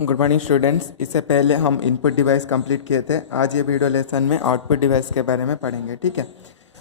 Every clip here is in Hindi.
Good morning students. इससे पहले हम इनपुट डिवाइस कंप्लीट किए थे। आज ये वीडियो लेसन में आउटपुट डिवाइस के बारे में पढ़ेंगे, ठीक है।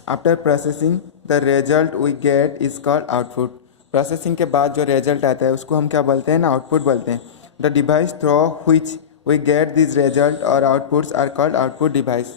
After processing the result we get is called output. Processing के बाद जो रिजल्ट आता है उसको हम क्या बोलते हैं ना, आउटपुट बोलते हैं। The device through which we get this result और outputs are called output device.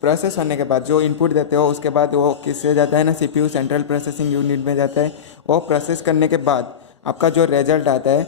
Process होने के बाद जो इनपुट देते हो उसके बाद वो किससे जाता है ना, सीपीयू सेंट्रल प्रोसेसिंग यूनिट में जाता है। वो प्रोसेस करने के बाद आपका जो रिजल्ट आता है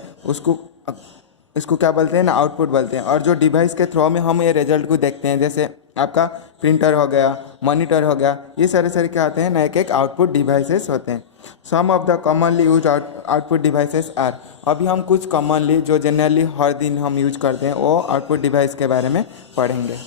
इसको क्या बोलते हैं ना, आउटपुट बोलते हैं। और जो डिवाइस के थ्रू में हम ये रिजल्ट को देखते हैं, जैसे आपका प्रिंटर हो गया, मॉनिटर हो गया, ये सारे क्या आते हैं ना, एक आउटपुट डिवाइसेस होते हैं। Some of the commonly use output devices are. अभी हम कुछ कॉमनली जो जनरली हर दिन हम यूज करते हैं वो आउटपुट डिवाइस के बारे में पढ़ेंगे।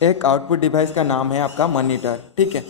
एक आउटपुट डिवाइस का नाम है आपका मॉनिटर, ठीक है।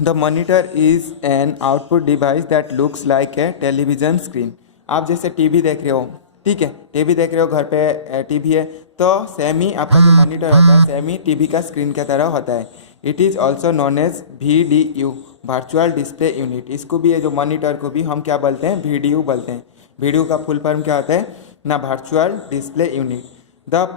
The monitor is an output device that looks like a television screen. आप जैसे टीवी देख रहे हो, ठीक है, टीवी देख रहे हो, घर पे टीवी है, तो सेम ही आपका जो मॉनिटर होता है सेम ही टीवी का स्क्रीन की तरह होता है। It is also known as VDU, virtual display unit. इसको भी, ये जो मॉनिटर को भी हम क्या बोलते हैं, VDU बोलते हैं। VDU का फुल फॉर्म क्या होता है ना, virtual display unit. The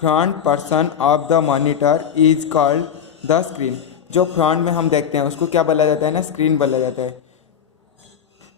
front person of the monitor is called the screen. जो फ्रंट में हम देखते हैं उसको क्या बोला जाता है ना, स्क्रीन बोला जाता है।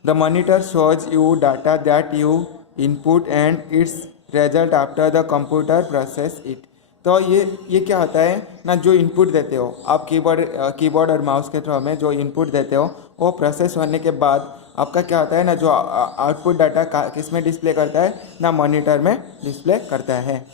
The monitor shows you data that you input and its result after the computer process it। तो ये क्या होता है ना, जो इनपुट देते हो आप कीबोर्ड और माउस के थ्रू में जो इनपुट देते हो वो प्रोसेस होने के बाद आपका क्या होता है ना, जो आउटपुट डाटा किस में डिस्प्ले करता है ना, मॉनिटर में डिस्प्ले करता है।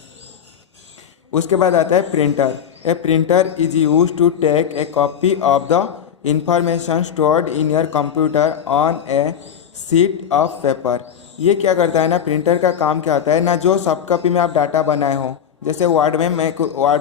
उसके बाद आता है printer. A printer is use to take a copy of the information stored in your computer on a sheet of paper. ये क्या करता है ना, प्रिंटर का काम क्या होता है ना, जो सॉफ्ट कॉपी में आप डाटा बनाए हो, जैसे वर्ड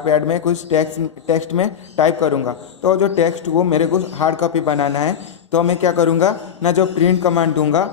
पैड में कुछ टेक्स्ट में टाइप करूँगा, तो जो टेक्स्ट को मेरे को हार्ड कॉपी बनाना है, तो मैं क्या करूँगा ना, जो प्रिंट कमांड दूंगा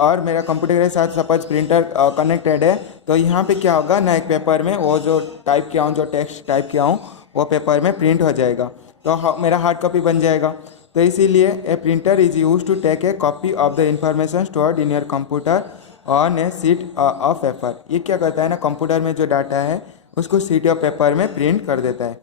और मेरा कंप्यूटर के साथ सपोज प्रिंटर कनेक्टेड है, तो यहाँ पे क्या होगा ना, एक पेपर में वो जो टाइप किया हूँ, जो टेक्स्ट टाइप किया हूँ वो पेपर में प्रिंट हो जाएगा, तो मेरा हार्ड कॉपी बन जाएगा। तो इसीलिए a printer is use to take a copy of the information stored in your computer on a sheet of paper. ये क्या करता है ना, कंप्यूटर में जो डाटा है उसको सीट ऑफ पेपर में प्रिंट कर देता है।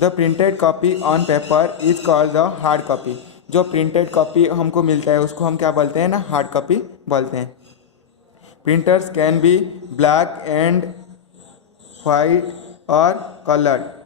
The printed copy on paper is called the hard copy. जो प्रिंटेड कॉपी हमको मिलता है उसको हम क्या बोलते हैं ना, हार्ड कॉपी बोलते हैं। Printers can be black and white और कलर्ड।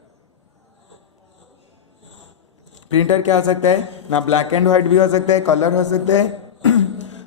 प्रिंटर क्या हो सकता है ना, ब्लैक एंड वाइट भी हो सकता है, कलर हो सकता है।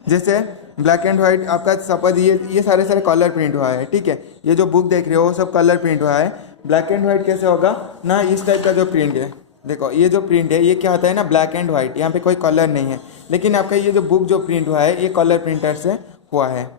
जैसे ब्लैक एंड वाइट आपका सपोज ये सारे कलर प्रिंट हुआ है, ठीक है। ये जो बुक देख रहे हो सब कलर प्रिंट हुआ है। ब्लैक एंड वाइट कैसे होगा ना, इस टाइप का जो प्रिंट है, देखो ये जो प्रिंट है ये क्या होता है ना, ब्लैक एंड वाइट, यहाँ पे कोई कलर नहीं है। लेकिन आपका ये जो बुक जो प्रिंट हुआ है ये कलर प्रिंटर से हुआ है।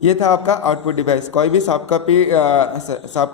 ये था आपका आउटपुट डिवाइस। कोई भी सॉफ्ट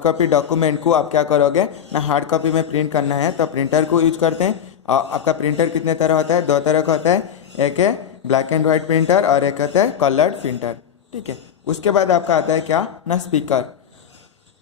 कॉपी डॉक्यूमेंट को आप क्या करोगे ना, हार्ड कॉपी में प्रिंट करना है तो प्रिंटर को यूज करते हैं। आपका प्रिंटर कितने तरह होता है, दो तरह का होता है। एक है ब्लैक एंड वाइट प्रिंटर और एक होता है कलर्ड प्रिंटर, ठीक है। उसके बाद आपका आता है क्या ना, स्पीकर।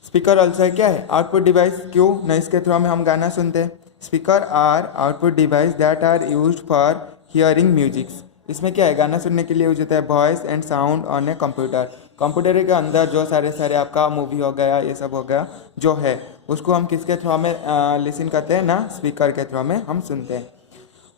स्पीकर ऑल्सो है क्या है, आउटपुट डिवाइस। क्यों ना, इसके थ्रू में हम गाना सुनते हैं। Speaker are output device that are use for hearing music. इसमें क्या है, गाना सुनने के लिए यूज होता है। Voice and sound on a computer. Computer के अंदर जो सारे आपका मूवी हो गया, ये सब हो गया जो है, उसको हम किसके थ्रू में लिसन करते हैं ना, स्पीकर के थ्रू में हम सुनते हैं।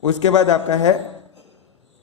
उसके बाद आपका है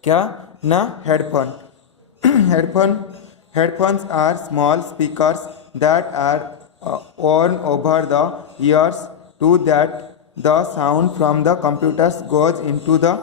क्या ना, headphone. Headphones are small speakers that are worn over the ears to that the sound from the computers goes into the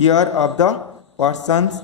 ear of the persons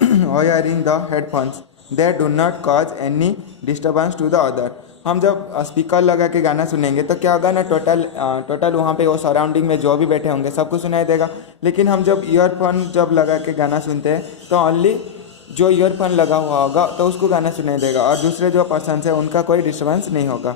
wearing the headphones. They do not cause any disturbance to the other। हम जब स्पीकर लगा के गाना सुनेंगे तो क्या होगा ना, टोटल वहाँ पे वो सराउंडिंग में जो भी बैठे होंगे सबको सुनाई देगा। लेकिन हम जब ईयरफोन जब लगा के गाना सुनते हैं तो ओनली जो ईयरफोन लगा हुआ होगा तो उसको गाना सुनाई देगा और दूसरे जो पर्सन है उनका कोई डिस्टर्बेंस नहीं होगा।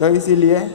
तो इसीलिए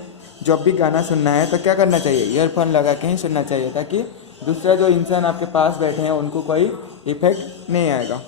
जब भी गाना सुनना है तो क्या करना चाहिए, ईयरफोन लगा के ही सुनना चाहिए, ताकि दूसरा जो इंसान आपके पास बैठे हैं उनको कोई इफेक्ट नहीं आएगा।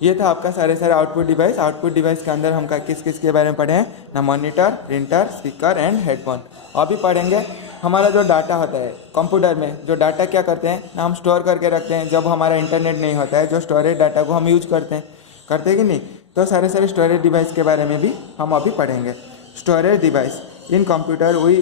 ये था आपका सारे आउटपुट डिवाइस। आउटपुट डिवाइस के अंदर हम किस के बारे में पढ़े हैं ना, monitor, printer, speaker and headphone. अभी पढ़ेंगे हमारा जो डाटा होता है कंप्यूटर में, जो डाटा क्या करते हैं ना, हम स्टोर करके रखते हैं। जब हमारा इंटरनेट नहीं होता है, जो स्टोरेज डाटा को हम यूज करते हैं। करते हैं कि नहीं। तो सारे स्टोरेज डिवाइस के बारे में भी हम अभी पढ़ेंगे। Storage device in computer we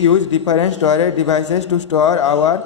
use different storage devices to store our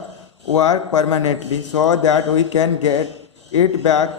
work permanently so that we can get it back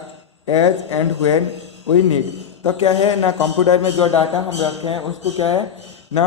as and when we need. तो क्या है ना, कंप्यूटर में जो डाटा हम रखे हैं उसको क्या है ना,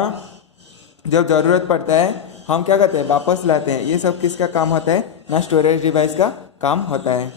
जब ज़रूरत पड़ता है हम क्या करते हैं, वापस लाते हैं। ये सब किसका काम होता है ना, स्टोरेज डिवाइस का काम होता है।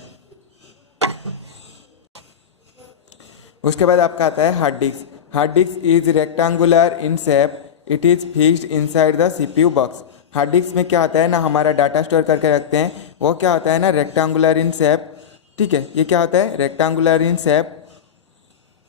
उसके बाद आपका आता है hard disc. Hard disk is rectangular in shape, it is fixed inside the CPU box. Hard disk में क्या होता है ना, हमारा डाटा स्टोर करके रखते हैं, वो क्या होता है ना, रेक्टेंगुलर इन शेप। ठीक है, ये क्या होता है, rectangular in shape,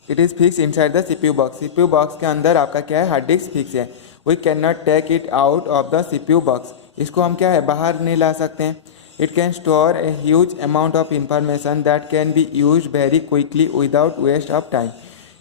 it is fix inside the CPU box. CPU box के अंदर आपका क्या है, हार्ड डिस्क फिक्स है। We can not take it out of the CPU box. इसको हम क्या है, बाहर नहीं ला सकते हैं। It can store a huge amount of information that can be use very quickly without waste of time.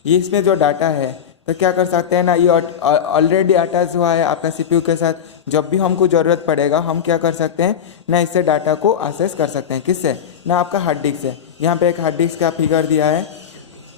ये इसमें जो डाटा है तो क्या कर सकते हैं ना, ये ऑलरेडी अटैच हुआ है आपका सीपीयू के साथ। जब भी हमको ज़रूरत पड़ेगा हम क्या कर सकते हैं ना, इससे डाटा को एक्सेस कर सकते हैं। किससे ना, आपका हार्ड डिस्क से। यहाँ पे एक हार्ड डिस्क का फिगर दिया है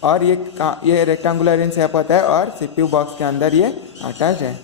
और ये रेक्टेंगुलर इन शेप होता है और सीपीयू बॉक्स के अंदर ये अटैच है।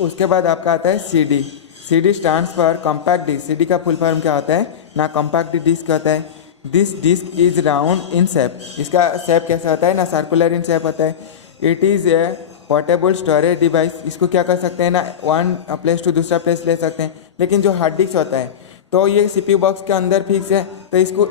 उसके बाद आपका आता है CD. CD stands for compact disc. CD का फुल फॉर्म क्या होता है ना, कॉम्पैक्ट डिस्क होता है। This disc is round in shape. इसका शेप कैसा होता है ना, सर्कुलर इन शेप होता है। It is a portable storage device. इसको क्या कर सकते हैं ना, वन प्लेस टू दूसरा प्लेस ले सकते हैं। लेकिन जो हार्ड डिस्क होता है तो ये सीपीयू बॉक्स के अंदर फिक्स है, तो इसको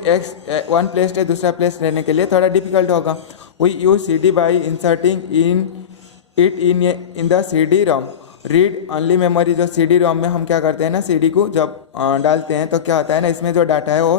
वन प्लेस से दूसरा प्लेस लेने के लिए थोड़ा डिफिकल्ट होगा। We use CD by inserting in the CD ROM. Read only memory. जो सीडी रोम में हम क्या करते हैं ना, सीडी को जब डालते हैं तो क्या होता है ना, इसमें जो डाटा है वो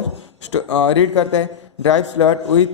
रीड करता है। Drive slot with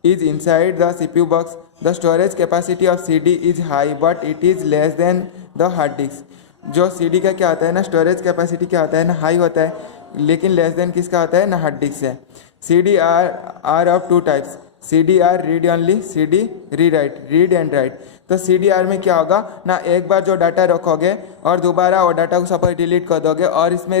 is inside the CPU box. The storage capacity of CD is high but it is less than the hard disk. जो सीडी का क्या होता है ना, स्टोरेज कैपेसिटी क्या होता है ना, हाई होता है, लेकिन लेस देन किसका होता है ना, हार्ड डिस्क से। CD are of two types. CD are read only, CD read and right. तो सीडी आर में क्या होगा ना, एक बार जो डाटा रखोगे और दोबारा वो डाटा को सपोज डिलीट कर दोगे और इसमें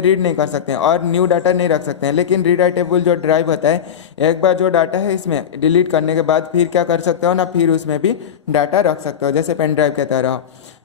रीड नहीं कर सकते हैं और न्यू डाटा नहीं रख सकते हैं। लेकिन रीडाइटेबल जो ड्राइव होता है, एक बार जो डाटा है इसमें डिलीट करने के बाद फिर क्या कर सकते हो ना, फिर उसमें भी डाटा रख सकते हो, जैसे पेन ड्राइव के तरह।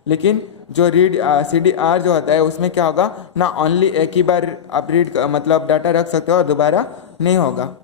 लेकिन जो सीडी आर जो होता है उसमें क्या होगा ना, ओनली एक ही बार आप मतलब डाटा रख सकते हो और दोबारा नहीं होगा।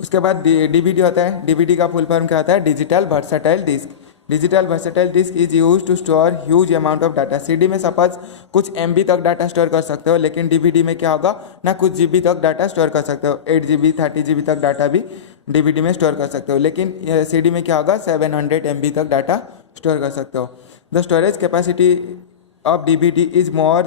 उसके बाद डीवीडी होता है। डीवीडी का फुल फॉर्म क्या होता है, digital versatile disc. Digital versatile disc is use to store huge amount of data. CD में सपोज कुछ एमबी तक डाटा स्टोर कर सकते हो, लेकिन डीवीडी में क्या होगा ना, कुछ जीबी तक डाटा स्टोर कर सकते हो। 8 GB 30 GB तक डाटा भी डीवीडी में स्टोर कर सकते हो, लेकिन सीडी में क्या होगा, 700 MB तक डाटा स्टोर कर सकते हो। The storage capacity of DVD is more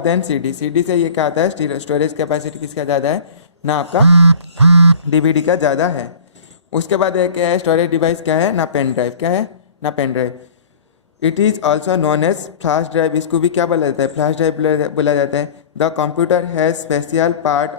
than CD. CD से ये क्या आता है, स्टोरेज कैपेसिटी किसका ज़्यादा है ना, आपका डीवीडी का ज़्यादा है। उसके बाद एक है स्टोरेज डिवाइस, क्या है ना, पेन ड्राइव। क्या है ना, pen drive. It is also known as flash drive. इसको भी क्या बोला जाता है, फ्लैश ड्राइव बोला जाता है। The computer has special part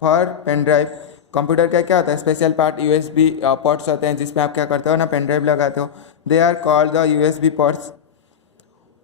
for pen drive. Computer का क्या होता है, स्पेशल पार्ट USB पोर्ट्स होते हैं जिसमें आप क्या करते हो ना, पेन ड्राइव लगाते हो। They are called the USB ports.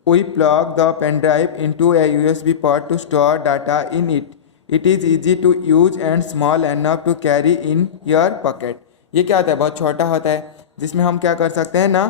We plug the pen drive into a USB port to store data in it. It is easy to use and small enough to carry in your pocket. ये क्या होता है, बहुत छोटा होता है, जिसमें हम क्या कर सकते हैं ना,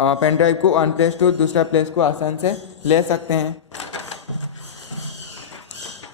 पेन ड्राइव को वन प्लेस टू दूसरा प्लेस को आसान से ले सकते हैं।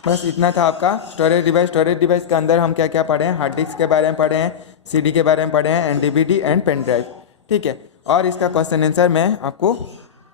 बस इतना था आपका स्टोरेज डिवाइस। स्टोरेज डिवाइस के अंदर हम क्या क्या पढ़े हैं, हार्ड डिस्क के बारे में पढ़े हैं, CD के बारे में पढ़े हैं, and DVD and pen drive. ठीक है, और इसका क्वेश्चन आंसर मैं आपको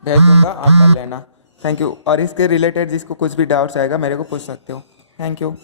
भेज दूंगा, आप कर लेना। Thank you. और इसके रिलेटेड जिसको कुछ भी डाउट्स आएगा मेरे को पूछ सकते हो। Thank you.